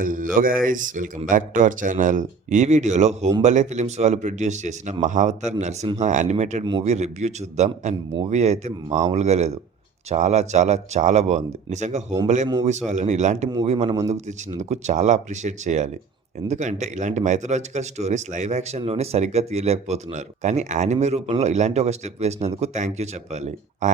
Hello guys, welcome back to our channel. ఈ వీడియోలో Hombale films వాళ్ళు ప్రొడ్యూస్ చేసిన Mahavatar Narasimha animated movie review చూద్దాం. అండ్ మూవీ అయితే మామూలుగా లేదు. చాలా చాలా చాలా బాగుంది. నిజంగా హోంబలే మూవీస్ వాళ్ళని ఇలాంటి మూవీ మన ముందుకు తెచ్చినందుకు చాలా అప్రిషియేట్ చేయాలి. ఎందుకంటే ఇలాంటి మైథలాజికల్ స్టోరీస్ లైవ్ యాక్షన్లోనే సరిగ్గా తీయలేకపోతున్నారు. కానీ యానిమే రూపంలో ఇలాంటి ఒక స్టెప్ వేసినందుకు థ్యాంక్ యూ చెప్పాలి. ఆ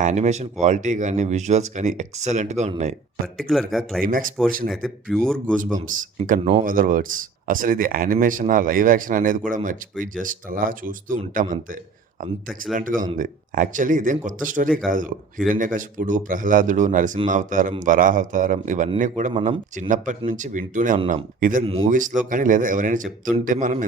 యానిమేషన్ క్వాలిటీ కానీ విజువల్స్ కానీ ఎక్సలెంట్గా ఉన్నాయి. పర్టికులర్గా క్లైమాక్స్ పోర్షన్ అయితే ప్యూర్ గూస్ బంప్స్, ఇంకా నో అదర్ వర్డ్స్. అసలు ఇది యానిమేషన్ లైవ్ యాక్షన్ అనేది కూడా మర్చిపోయి జస్ట్ అలా చూస్తూ ఉంటాం అంతే. అంత ఎక్సలెంట్గా ఉంది. యాక్చువల్లీ ఇదేం కొత్త స్టోరీ కాదు. హిరణ్యకశిపుడు, ప్రహ్లాదుడు, నరసింహావతారం, వరాహావతారం ఇవన్నీ కూడా మనం చిన్నప్పటి నుంచి వింటూనే ఉన్నాం. ఇదే మూవీస్ లో కానీ లేదా ఎవరైనా చెప్తుంటే మనం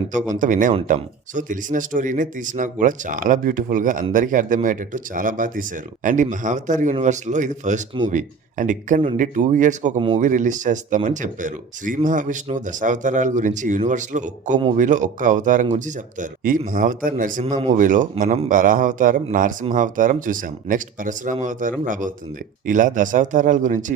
ఎంతో కొంత వినే ఉంటాం. సో తెలిసిన స్టోరీనే తీసినా కూడా చాలా బ్యూటిఫుల్ గా అందరికీ అర్థమయ్యేటట్టు చాలా బాగా తీశారు. అండ్ ఈ మహావతార్ యూనివర్స్ లో ఇది ఫస్ట్ మూవీ. అండ్ ఇక్కడ నుండి 2 years కి ఒక మూవీ రిలీజ్ చేస్తామని చెప్పారు. శ్రీ మహావిష్ణువు దశావతారాల గురించి యూనివర్స్ లో ఒక్కో మూవీలో ఒక్క అవతారం గురించి చెప్తారు. ఈ మహావతార్ నరసింహ మూవీలో మనం వరాహావతారం, నరసింహావతారం చూసాం. నెక్స్ట్ పరశురామ అవతారం రాబోతుంది. ఇలా దశావతారాల గురించి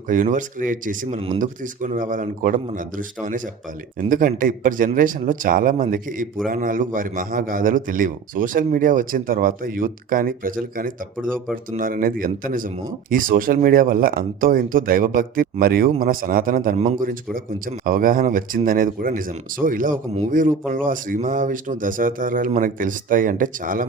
ఒక యూనివర్స్ క్రియేట్ చేసి మనం ముందుకు తీసుకొని రావాలనుకోవడం మన అదృష్టం అనే చెప్పాలి. ఎందుకంటే ఇప్పటి జనరేషన్ లో చాలా మందికి ఈ పురాణాలు, వారి మహాగాథలు తెలియవు. సోషల్ మీడియా వచ్చిన తర్వాత యూత్ కానీ ప్రజలు కానీ తప్పుడుదో పడుతున్నారనేది ఎంత నిజమో, ఈ సోషల్ మీడియా వల్ల ఎంతో దైవభక్తి మరియు మన సనాతన ధర్మం గురించి కూడా కొంచెం అవగాహన వచ్చిందనేది కూడా నిజం. సో ఇలా ఒక మూవీ రూపంలో ఆ శ్రీ మహావిష్ణువు దశావతారాలు మనకు తెలుస్తాయి అంటే చాలా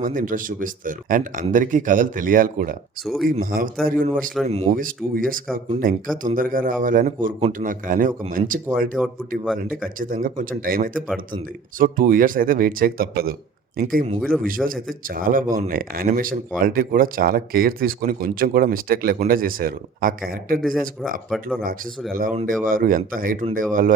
మంది ఇంట్రెస్ట్ చూపిస్తారు. అండ్ అందరికీ కథలు తెలియాలి కూడా. సో ఈ మహావతార్ యూనివర్స్ లోని మూవీస్ 2 years కాకుండా ఇంకా తొందరగా రావాలని కోరుకుంటున్నా. కానీ ఒక మంచి క్వాలిటీ అవుట్పుట్ ఇవ్వాలంటే ఖచ్చితంగా కొంచెం టైం అయితే పడుతుంది. సో 2 years అయితే వెయిట్ చేయక తప్పదు. ఇంకా ఈ మూవీలో విజువల్స్ అయితే చాలా బాగున్నాయి. యానిమేషన్ క్వాలిటీ కూడా చాలా కేర్ తీసుకొని కొంచెం కూడా మిస్టేక్ లేకుండా చేశారు. ఆ క్యారెక్టర్ డిజైన్స్ కూడా అప్పట్లో రాక్షసులు ఎలా ఉండేవారు, ఎంత హైట్ ఉండేవాళ్ళు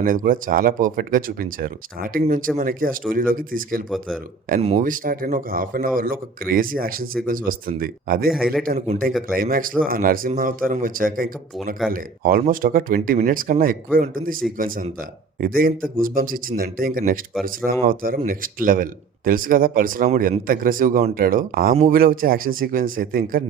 అనేది కూడా చాలా పర్ఫెక్ట్ గా చూపించారు. స్టార్టింగ్ నుంచే మనకి ఆ స్టోరీలోకి తీసుకెళ్లిపోతారు. అండ్ మూవీ స్టార్ట్ అయిన ఒక హాఫ్ అన్ అవర్ లో ఒక క్రేజీ యాక్షన్ సీక్వెన్స్ వస్తుంది. అదే హైలైట్ అనుకుంటే ఇంకా క్లైమాక్స్ లో ఆ నరసింహ అవతారం వచ్చాక ఇంకా పూనకాలే. ఆల్మోస్ట్ ఒక 20 minutes కన్నా ఎక్కువే ఉంటుంది సీక్వెన్స్ అంతా. ఇదే ఇంత గూస్ బంప్స్ ఇచ్చిందంటే ఇంకా నెక్స్ట్ పరశురామ అవతారం నెక్స్ట్ లెవెల్. తెలుసు కదా పరశురాముడు ఎంత అగ్రెసివ్ గా ఉంటాడో. ఆ మూవీలో వచ్చే యాక్షన్ సీక్వెన్స్ అయితే ఇంకా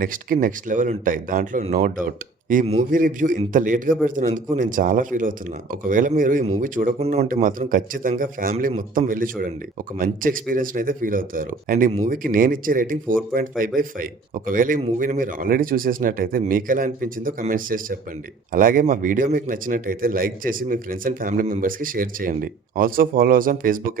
నెక్స్ట్ లెవెల్ ఉంటాయి, దాంట్లో నో డౌట్. ఈ మూవీ రివ్యూ ఇంత లేట్ గా పెడుతున్నందుకు నేను చాలా ఫీల్ అవుతున్నా. ఒకవేళ మీరు ఈ మూవీ చూడకుండా ఉంటే మాత్రం ఖచ్చితంగా ఫ్యామిలీ మొత్తం వెళ్ళి చూడండి. ఒక మంచి ఎక్స్పీరియన్స్ అయితే ఫీల్ అవుతారు. అండ్ ఈ మూవీకి నేను ఇచ్చే రేటింగ్ 4.5/5. ఒకవేళ ఈ మూవీని మీరు ఆల్రెడీ చూసేసినట్టయితే మీకు ఎలా అనిపించిందో కమెంట్స్ చేసి చెప్పండి. అలాగే మా వీడియో మీకు నచ్చినట్టయితే లైక్ చేసి మీ ఫ్రెండ్స్ అండ్ ఫ్యామిలీ మెంబర్స్ కి షేర్ చేయండి. Also follow us on Facebook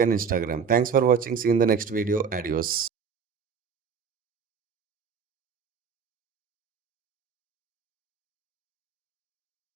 and Instagram. Thanks for watching. See in the next video. Adios.